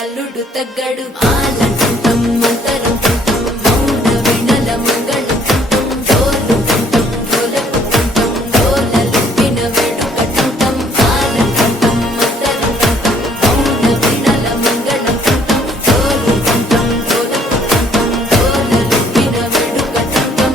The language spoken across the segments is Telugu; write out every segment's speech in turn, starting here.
అల్లుడు తగ్గడు ఆలంటం మంతరం కుంటం మౌన వినల మంగళం కుంటం డోలు కుంటం డోలకు కుంటం డోలలు విన వేడుక కుంటం ఆలంటం మంతరం కుంటం మౌన వినల మంగళం కుంటం డోలు కుంటం డోలకు కుంటం డోలలు విన వేడుక కుంటం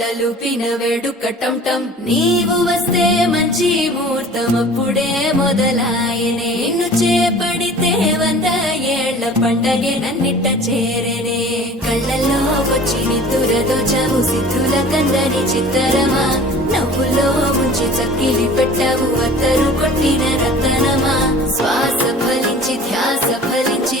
లూపిన వేడుక టం నీవు వస్తే మంచి ముహూర్తం అప్పుడే మొదలాయనే నిన్ను చేపడితే 100 ఏళ్ల పండగే నన్నిట్ట చేరనే కళ్ళల్లో వచ్చి నిద్దురదోచావు సిద్ధుల కందని చిత్తరమా నవ్వులో ముంచి చక్కిలి పెట్టావు అత్తరు కొట్టిన రతనమా శ్వాస ఫలించి ధ్యాస ఫలించి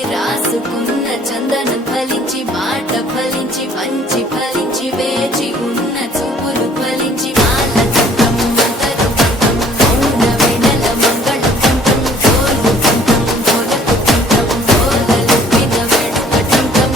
రాసుకున్న చందనం ఫలించి మాట ఫలించి మంచి ఫలించి వేచి ఉన్న చూపులు ఫలించి మాల కుంటం మంతరం కుంటం మౌన వినల మంగళం కుంటం డోలు కుంటం డోలకు కుంటం డోలలు విన వేడుక కుంటం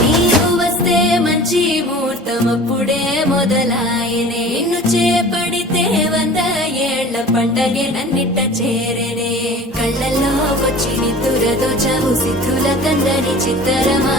నీవు వస్తే మంచి ముహూర్తం అప్పుడే మొదలాయనే నిన్ను చేపడితే 100 ఏళ్ల పండగే నన్నిట్ట చేరనే కళ్ళల్లో వచ్చి నిద్దురదోచావు సిద్ధుల కందని చిత్తరమా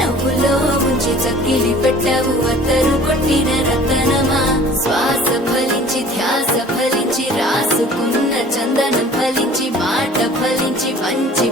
నవ్వులో ముంచి చక్కిలి పెట్టావు అత్తరు కొట్టిన రతనమా శ్వాస ఫలించి ధ్యాస ఫలించి రాసుకున్న చందనం ఫలించి మాట ఫలించి మంచి